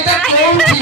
सेटा कोठी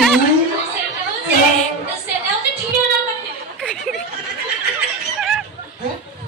सेटा होते ठियाना पाखे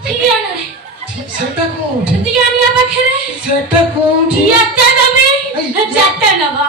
ठियाना सेटा कोठी ठियानिया पाखे सेटा कोठी याते नबी जाते नबा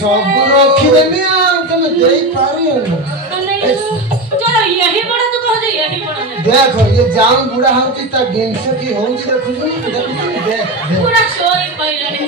सब रखी देनी तुम देई पारियो चलो यही बड़ा तू कह दे यही बड़ा देखो ये जाऊं बूढ़ा होती त गिनसे की होउची देखु देख पूरा सोई पइलने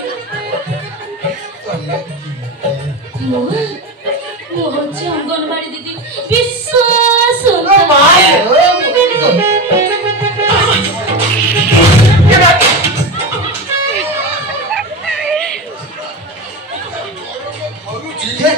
मोहची अंगनवाड़ी दीदी विश्वास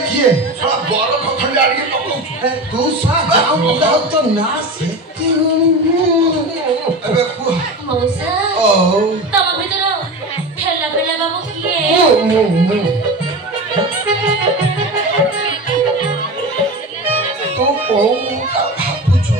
किए तू सा जाऊं तो ना सेती अबे मौसा तम भीतर ठेला पेला बाबू किए तो कोउटा भाबुछु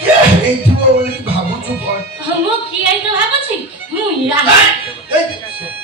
के एठो बोली भाबुछु कोन हम किए तो भाबुछि मु या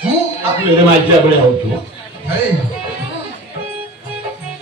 मु आपले माइजा बळे होतो हे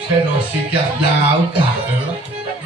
से नोसी क्या नाउ का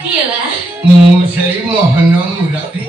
किए बा मु सेई मोहन मुरारी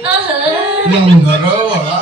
नंगर वाला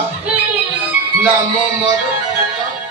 नाम मर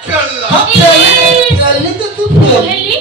चला चली तो तू हेली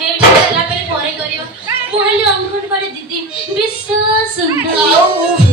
ठेला पे परे करियो मोहली अंगनवाड़ी दीदी विश्वास सुंदर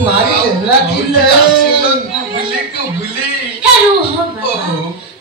मारी लेला किले बुली हेलो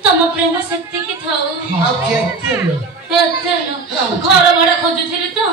तम प्रेम शक्ति की थाओ आप कहते हो घर बड़ा खोजुथिली तो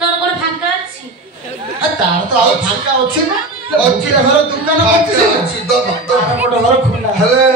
तोर कोन फांका अछि तार तो आ फांका अछि ना अछि घर दुकान अछि तार बड़ घर खुला हेले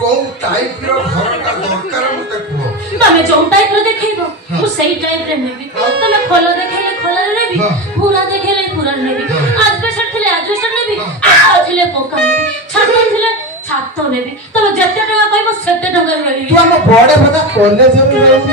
कोन टाइप रो घर का दरकार मते को तमे जो टाइप रो देखैबो मु सही टाइप रे नेबी तमे खोला देखैले खोला नेबी पूरा देखैले पूरा नेबी आज पेशेंट थिले आज पेशेंट नेबी आ थिले पोका नेबी छात थिले छात नेबी तमे जत्ते टका कहबो सेते टका रही तू हम बड़े बड़ा कॉलेज में रहू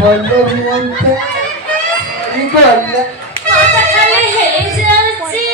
भले निमंते ई कोले माता खाली हे जाची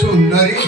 सुंदरी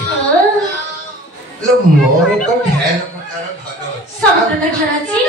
लो मोर तो ढेर प्रकार घर अछि सब प्रकार घर अछि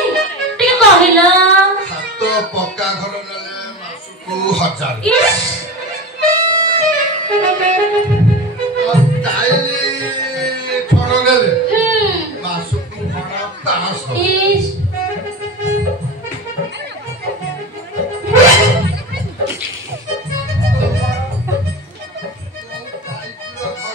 टिके कहिला तो पक्का घर नले मासुकु 1000 इस टाइली छोड़ गेले मासुकु भरा 500 इस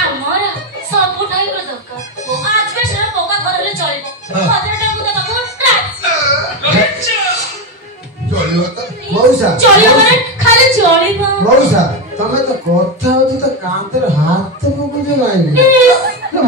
ଆମର ସବୁ ଟାଇପ ର ଦରକାର ଆଜ ବେ ସେରା ପକା ଘରଲେ ଚଳିବ 1000 ଟଙ୍କା ଦେବା କୋ चलियो तो मौसा चलियो ମାନେ ଖାଲି ଚଳିବ मौसा तमे तो କଥା होती तो कांतर हाथ पकु जे माइने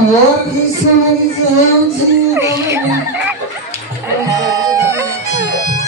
मोर किसे नहीं से होउची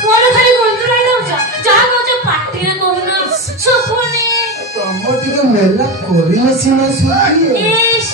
कोन ଖାଲି कोंतुरा जाउछ जा कहछ पार्टी रे कहना सुपुनी तम टिके मेला कोरी मसीना सुती इस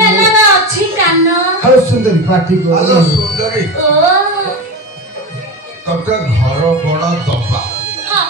मेला ना अछि कान हेलो सुंदरी पार्टी को हेलो सुंदरी ओ तब तक घर बड़ा दबा हां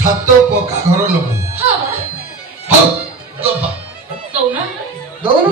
छातो पक्का घर न हां हां दबा दौना दौन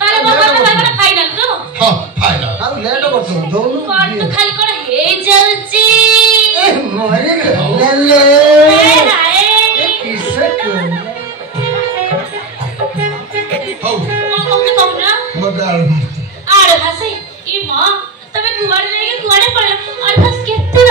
तारे बाबा बाबा फाइनल तो हां फाइनल अब लेट करतो दौन कोन तो खाली कोन हे जाउची मोरे ले ले